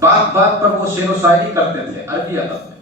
بات بات پر وہ شعر و شاعری کرتے تھے عربی ادب میں.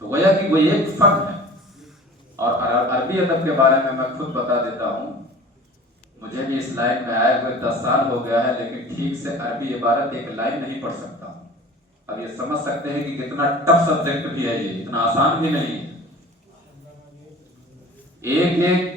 تو گویا کہ وہ ایک فن ہے. اور عربی ادب کے بارے میں خود بتا دیتا ہوں. مجھے بھی اس لائن میں آئے ہوئے 10 سال ہو گیا ہے، لیکن ٹھیک سے عربی عبارت ایک لائن نہیں پڑھ سکتا. اب یہ سمجھ سکتے ہیں کہ کتنا ٹف سبجیکٹ بھی ہے، یہ اتنا آسان بھی نہیں ہے. ایک ایک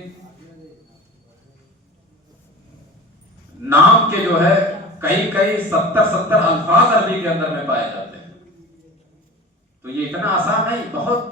نام کے جو ہے کئی 70 الفاظ عربی کے اندر میں پائے جاتے ہیں. تو یہ اتنا آسان نہیں، بہت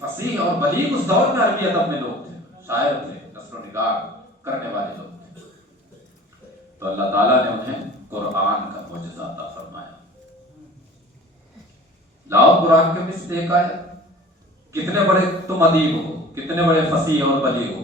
فصیح اور بلیغ اس دور میں عربی ادب میں لوگ تھے، شاعر تھے، نثر و نگار کرنے والے لوگ تھے. تو اللہ تعالیٰ نے انہیں قرآن کا معجزہ عطا فرمایا. لاؤ قرآن کے مثل ایک آیت. کتنے بڑے تم ادیب ہو، کتنے بڑے فصیح اور بلیغ ہو.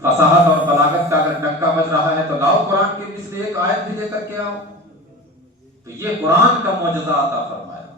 فصاحت اور بلاغت کا اگر ڈنکا بج رہا ہے تو لاؤ قرآن کے مثل ایک آیت بھی لے کر کے آؤ. تو یہ قرآن کا معجزہ عطا فرمایا.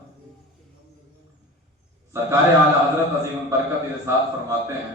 سرکار اعلیٰ حضرت عظیم البرکت ارشاد فرماتے ہیں،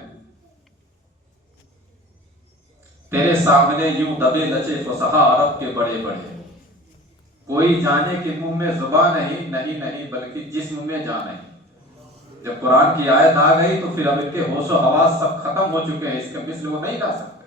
تیرے سامنے یوں دبے لچے فصحا عرب کے بڑے بڑے، کوئی جانے کہ منہ میں زبان نہیں بلکہ جسم میں جان نہیں. جب قرآن کی آیت آ گئی تو پھر اب ان کے ہوش و حواس سب ختم ہو چکے ہیں، اس کے مثل وہ نہیں لا سکتے.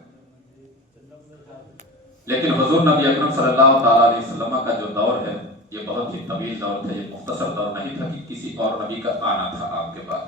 لیکن حضور نبی اکرم صلی اللہ تعالیٰ علیہ وسلم کا جو دور ہے یہ بہت ہی طویل دور تھا. یہ مختصر دور نہیں تھا کہ کسی اور نبی کا آنا تھا آپ کے بعد.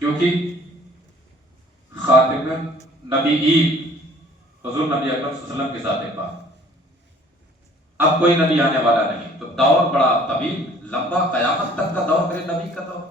کیونکہ خاتم نبیین حضور نبی اکرم صلی اللہ علیہ وسلم کے ذات پاک، اب کوئی نبی آنے والا نہیں. تو دور بڑا طویل لمبا، قیامت تک کا دور میرے نبی کا دور.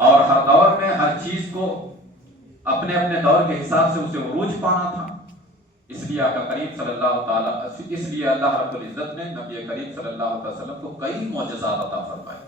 اور ہر دور میں ہر چیز کو اپنے اپنے دور کے حساب سے اسے عروج پانا تھا. اس لیے آقا کریم صلی اللہ تعالیٰ، اس لیے اللہ رب العزت نے نبی کریم صلی اللہ علیہ وسلم کو کئی معجزات عطا فرمائے،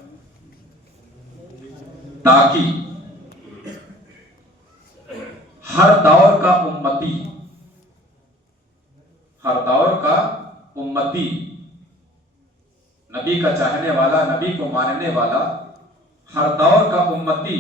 تاکہ ہر دور کا امتی نبی کا چاہنے والا، نبی کو ماننے والا، ہر دور کا امتی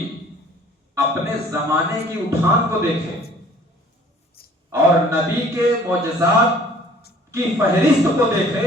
اپنے زمانے کی اٹھان کو دیکھے اور نبی کے معجزات کی فہرست کو دیکھے.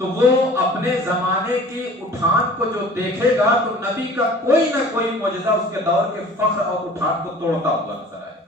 تو وہ اپنے زمانے کی اٹھان کو جو دیکھے گا تو نبی کا کوئی نہ کوئی معجزہ اس کے دور کے فخر اور اٹھان کو توڑتا ہوا نظر آئے گا.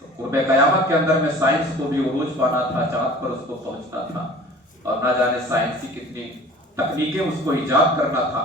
تو قرب قیامت کے اندر میں سائنس کو بھی عروج پانا تھا، چاند پر اس کو پہنچنا تھا، اور نہ جانے سائنسی کتنی تکنیکیں اس کو ایجاد کرنا تھا،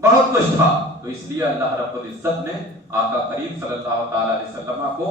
بہت کچھ تھا. تو اس لیے اللہ رب العزت نے آقا کریم صلی اللہ تعالیٰ علیہ وسلم کو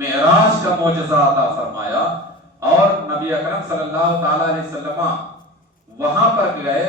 معراج کا معجزہ عطا فرمایا. اور نبی اکرم صلی اللہ تعالیٰ علیہ وسلم وہاں پر گئے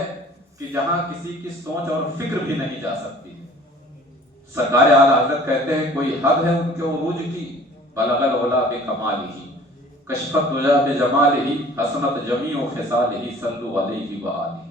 کہ جہاں کسی کی سوچ اور فکر بھی نہیں جا سکتی. سرکار اعلیٰ حضرت کہتے ہیں کوئی حد ہے ان کے عروج کی، بلغ العلا بکمالہ کشفت دجا بجمالہ حسنت جمیع خصالہ صلوا علیہ وآلہ.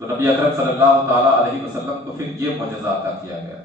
تو نبی اکرم صلی اللہ تعالیٰ علیہ وسلم کو پھر یہ معجزہ عطا کیا گیا.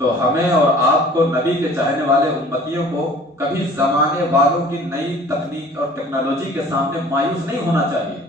تو ہمیں اور آپ کو، نبی کے چاہنے والے امتیوں کو، کبھی زمانے والوں کی نئی تکنیک اور ٹیکنالوجی کے سامنے مایوس نہیں ہونا چاہیے.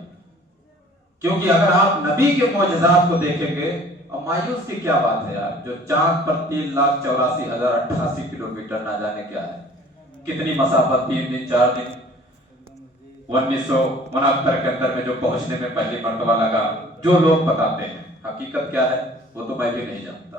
کیونکہ اگر آپ نبی کے معجزات کو دیکھیں گے، اور مایوس کی کیا بات ہے یار، جو چاند پر 3,84,088 کلومیٹر نہ جانے کیا ہے، کتنی مسافت، 3 دن 4 دن 1969 کے اندر میں جو پہنچنے میں پہلی مرتبہ لگا. جو لوگ بتاتے ہیں حقیقت کیا ہے وہ تو میں بھی نہیں جانتا.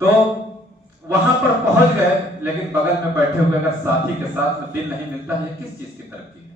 تو وہاں پر پہنچ گئے، لیکن بغل میں بیٹھے ہوئے اگر ساتھی کے ساتھ میں دل نہیں ملتا ہے، کس چیز کی ترقی ہے؟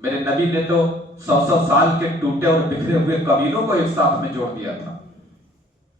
میرے نبی نے تو 100 سال کے ٹوٹے اور بکھرے ہوئے قبیلوں کو ایک ساتھ میں جوڑ دیا تھا،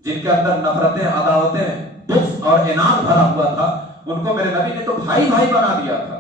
جن کے اندر نفرتیں، عداوتیں، بغض اور عناد بھرا ہوا تھا. ان کو میرے نبی نے تو بھائی بھائی بنا دیا تھا.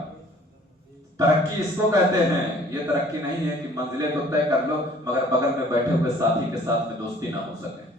ترقی اس کو کہتے ہیں. یہ ترقی نہیں ہے کہ منزلیں تو طے کر لو مگر بغل میں بیٹھے ہوئے ساتھی کے ساتھ میں دوستی نہ ہو سکے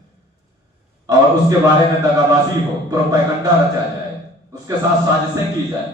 اور اس کے بارے میں دغابازی ہو، پروپیگنڈا رچا جائے، اس کے ساتھ سازشیں کی جائے.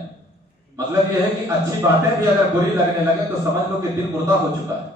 مطلب یہ ہے کہ اچھی باتیں بھی اگر بری لگنے لگے تو سمجھ لو کہ دل مردہ ہو چکا ہے.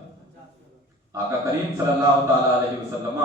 آقا کریم صلی اللہ تعالیٰ علیہ وسلم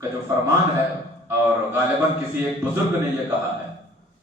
کا جو فرمان ہے، اور غالباً کسی ایک بزرگ نے یہ کہا ہے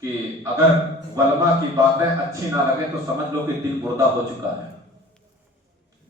کہ اگر علماء کی باتیں اچھی نہ لگے تو سمجھ لو کہ دل مردہ ہو چکا ہے.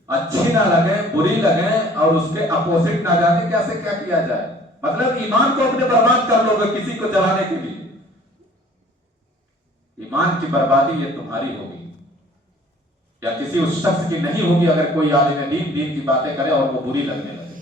اچھی نہ لگے، بری لگے، اور اس کے اپوزٹ نہ جانے کیسے کیا کیا جائے. مطلب ایمان کو اپنے برباد کر لو گے کسی کو جلانے کے لیے. ایمان کی بربادی یہ تمہاری ہوگی یا کسی اس شخص کی نہیں ہوگی اگر کوئی عالم دین دین کی باتیں کرے اور وہ بری لگنے لگے۔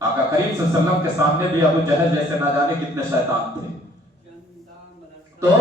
آقا کریم صلی اللہ علیہ وسلم کے سامنے بھی ابو جہل جیسے نہ جانے کتنے شیطان تھے۔ تو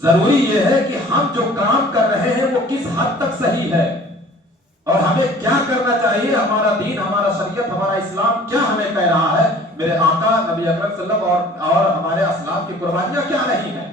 ضروری یہ ہے کہ ہم جو کام کر رہے ہیں وہ کس حد تک صحیح ہے اور ہمیں کیا کرنا چاہیے، ہمارا دین، ہمارا شریعت، ہمارا اسلام کیا ہمیں کہہ رہا ہے، میرے آقا نبی اکرم صلی اللہ علیہ وسلم اور ہمارے اسلاف کی قربانیاں کیا نہیں ہیں۔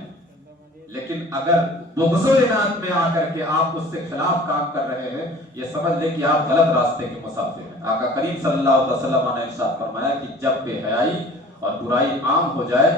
لیکن اگر بغض و عناد میں آ کر کے آپ اس سے خلاف کام کر رہے ہیں، یہ سمجھ لیں کہ آپ غلط راستے کے مسافر ہیں۔ آقا کریم صلی اللہ علیہ وسلم نے ارشاد فرمایا کہ جب بے حیائی اور برائی عام ہو جائے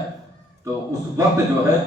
تو اس وقت جو ہے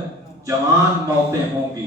جوان موتیں ہوں گی،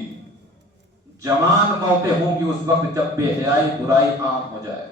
جوان موتیں ہوں گی اس وقت جب بے حیائی برائی عام ہو جائے،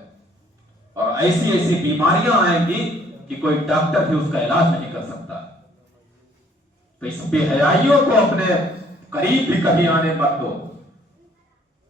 اور ایسی ایسی بیماریاں آئیں گی کہ کوئی ڈاکٹر بھی اس کا علاج نہیں کر سکتا۔ تو اس بے حیائیوں کو اپنے قریب بھی کبھی آنے مت دو،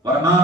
ورنہ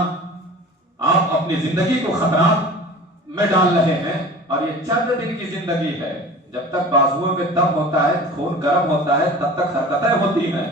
آپ اپنی زندگی کو خطرات میں ڈال رہے ہیں، اور یہ چند دن کی زندگی ہے۔ جب تک بازوؤں میں دم ہوتا ہے، خون گرم ہوتا ہے، تب تک حرکتیں ہوتی ہیں،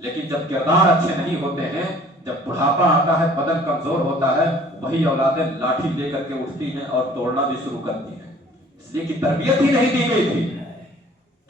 لیکن جب کردار اچھے نہیں ہوتے ہیں، جب بڑھاپا آتا ہے، بدن کمزور ہوتا ہے، وہی اولادیں لاٹھی لے کر کے اٹھتی ہیں اور توڑنا بھی شروع کرتی ہیں، اس لیے کہ تربیت ہی نہیں دی گئی تھی۔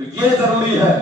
تو یہ ضروری ہے۔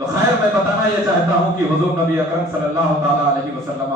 تو خیر، میں بتانا یہ چاہتا ہوں کہ حضور نبی اکرم صلی اللہ تعالیٰ علیہ وسلم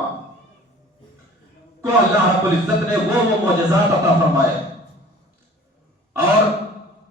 کو اللہ رب العزت نے وہ معجزات عطا فرمائے، اور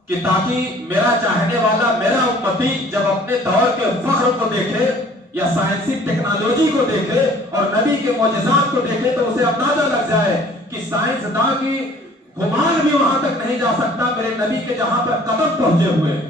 کہ تاکہ میرا چاہنے والا، میرا امتی جب اپنے دور کے فخر کو دیکھے یا سائنسی ٹیکنالوجی کو دیکھے اور نبی کے معجزات کو دیکھے تو اسے اندازہ لگ جائے کہ سائنسداں کی گمان بھی وہاں تک نہیں جا سکتا میرے نبی کے جہاں پر قدم پہنچے ہوئے ہیں،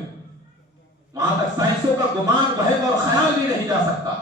وہاں تک سائنسوں کا گمان، وہم اور خیال بھی نہیں جا سکتا۔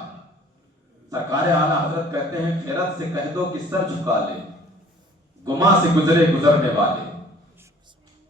سرکار اعلیٰ حضرت کہتے ہیں خیرت سے کہہ دو کہ سر جھکا لے، گما سے گزرے گزرنے والے۔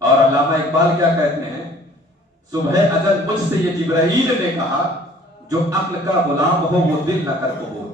اور علامہ اقبال کیا کہتے ہیں، صبح ازل مجھ سے یہ جبرائیل نے کہا، جو عقل کا غلام ہو وہ دل نہ کر قبول،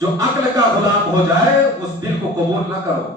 جو عقل کا غلام ہو جائے اس دل کو قبول نہ کرو،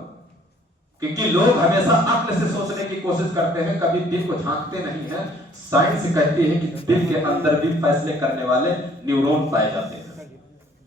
کیونکہ لوگ ہمیشہ عقل سے سوچنے کی کوشش کرتے ہیں، کبھی دل کو جھانکتے نہیں ہیں۔ سائنس کہتی ہے کہ دل کے اندر بھی فیصلے کرنے والے نیورون پائے جاتے ہیں،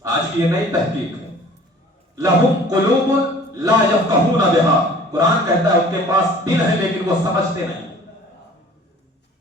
آج کی یہ نئی تحقیق ہے۔ لہم قلوب لا یفقہون بہا، قرآن کہتا ہے ان کے پاس دل ہے لیکن وہ سمجھتے نہیں،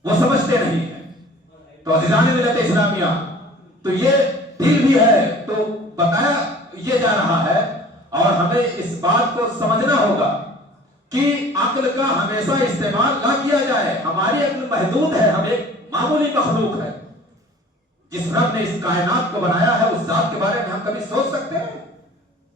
وہ سمجھتے نہیں ہیں۔ تو عزیزان ملت اسلامیہ، تو یہ دل بھی ہے، تو بتایا یہ جا رہا ہے، اور ہمیں اس بات کو سمجھنا ہوگا کہ عقل کا ہمیشہ استعمال نہ کیا جائے۔ ہماری عقل محدود ہے، ہم ایک معمولی مخلوق ہے۔ جس رب نے اس کائنات کو بنایا ہے اس ذات کے بارے میں ہم کبھی سوچ سکتے ہیں؟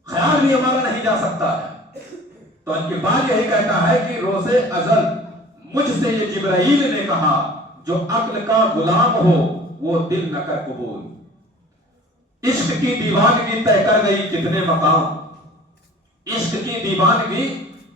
خیال بھی ہمارا نہیں جا سکتا ہے۔ تو ان کی بات یہی کہتا ہے کہ روز ازل مجھ سے یہ جبرائیل نے کہا، جو عقل کا غلام ہو وہ دل نہ کر قبول۔ عشق کی دیوانگی طے کر گئی کتنے مقام، عشق کی دیوانگی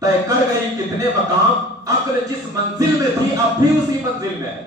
طے کر گئی کتنے مقام، عقل جس منزل میں تھی اب بھی اسی منزل میں ہے۔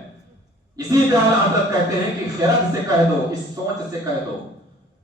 اسی پہ اعلیٰ حضرت کہتے ہیں کہ خیرت سے کہہ دو، اس سوچ سے کہہ دو،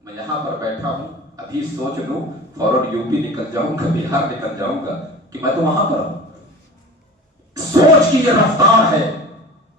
میں یہاں پر بیٹھا ہوں، ابھی سوچ لوں فوراً یوپی نکل جاؤں گا، بہار نکل جاؤں گا کہ میں تو وہاں پر ہوں۔ سوچ کی یہ رفتار ہے،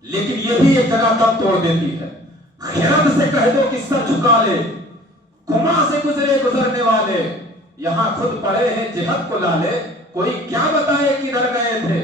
لیکن یہ بھی ایک جگہ کم توڑ دیتی ہے۔ خیرت سے کہہ دو کہ سر جھکا لے، گما سے گزرے گزرنے والے، یہاں خود پڑے ہیں جہت کو لالے، کوئی کیا بتائے کدھر گئے تھے،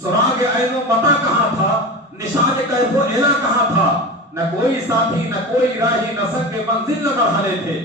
سراغ عین و متا کہاں تھا، نشان کیف و علا کہاں تھا، نہ کوئی ساتھی نہ کوئی راہی، نہ سنگ منزل نہ مرحلے تھے۔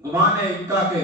گمان انکا کے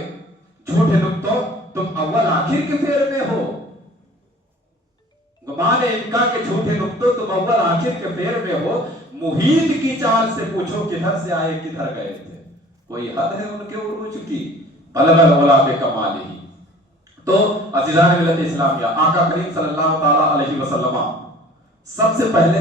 جھوٹے نکتوں تم اول آخر کے پھیر میں ہو، گمان انکا کے جھوٹے نکتوں تم اول آخر کے پھیر میں ہو، محیط کی چال سے پوچھو کدھر سے آئے کدھر گئے تھے، کوئی حد ہے ان کے عروج کی، بلغ العلا بکمالہ۔ تو عزیزان ملت اسلامیہ، آقا کریم صلی اللہ تعالیٰ علیہ وسلم سب سے پہلے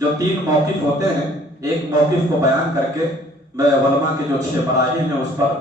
جو 3 موقف ہوتے ہیں، ایک موقف کو بیان کر کے میں علماء کے جو 6 مراحل ہیں اس پر،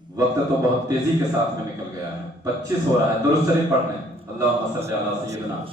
وقت تو بہت تیزی کے ساتھ میں نکل گیا ہے، 25 ہو رہا ہے، درست شریف پڑھنے، اللہم صلی علی سیدنا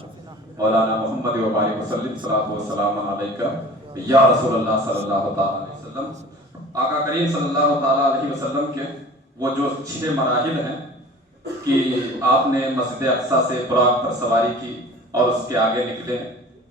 مولانا محمد و بارک وسلم، صلاۃ و سلام علیکہ یا رسول اللہ صلی اللہ تعالیٰ علیہ وسلم۔ آقا کریم صلی اللہ تعالیٰ علیہ وسلم کے وہ جو 6 مراحل ہیں کہ آپ نے مسجد اقصیٰ سے براق پر سواری کی اور اس کے آگے نکلے،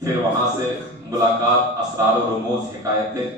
پھر وہاں سے ملاقات، اسرار و رموز، حکایتیں،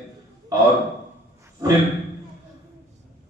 اور پھر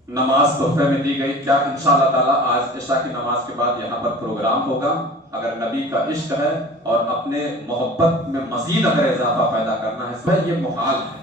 نماز تحفے میں دی گئی. کیا انشاءاللہ تعالیٰ آج عشاء کی نماز کے بعد یہاں پر پروگرام ہوگا. اگر نبی کا عشق ہے اور اپنے محبت میں مزید اگر اضافہ پیدا کرنا ہے تو یہ محال ہے,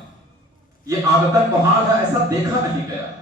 یہ عادتاً محال ہے, ایسا دیکھا نہیں گیا ہے.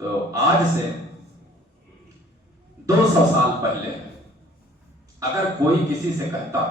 تو آج سے 200 سال پہلے اگر کوئی کسی سے کہتا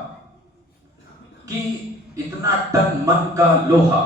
کہ اتنا ٹن من کا لوہا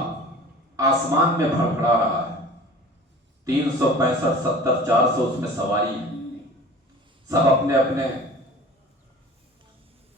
آسمان میں بھڑبڑا رہا ہے, 365 70 400 اس میں سواری ہے, سب اپنے اپنے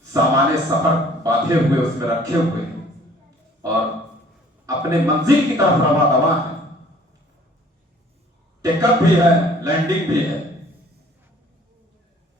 سامان سفر باندھے ہوئے اس میں رکھے ہوئے اور اپنے منزل کی طرف رواں دواں ہے, ٹیک اپ بھی ہے, لینڈنگ بھی ہے,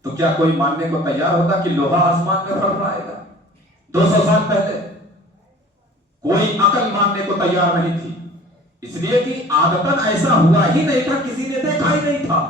تو کیا کوئی ماننے کو تیار ہوتا کہ لوہا آسمان میں بھڑبڑائے گا؟ 200 سال پہلے کوئی عقل ماننے کو تیار نہیں تھی, اس لیے کہ عادتاً ایسا ہوا ہی نہیں تھا, کسی نے دیکھا ہی نہیں تھا.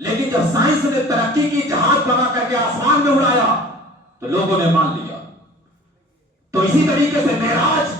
لیکن جب سائنس نے ترقی کی, جہاز بنا کر کے آسمان میں اڑایا تو لوگوں نے مان لیا. تو اسی طریقے سے معراج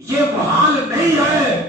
یہ محال نہیں ہے.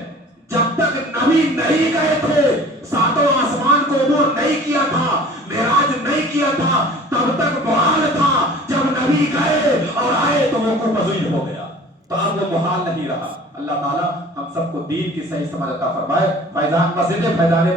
جب تک نبی نہیں گئے تھے, ساتوں آسمان کو عبور نہیں کیا تھا, معراج نہیں کیا تھا, تب تک محال تھا. جب نبی گئے اور آئے تو وہ پذیر ہو گیا, تو اب وہ محال نہیں رہا. اللہ تعالیٰ ہم سب کو دین کی صحیح سمجھ عطا فرمائے. فیضان مسجد فیضان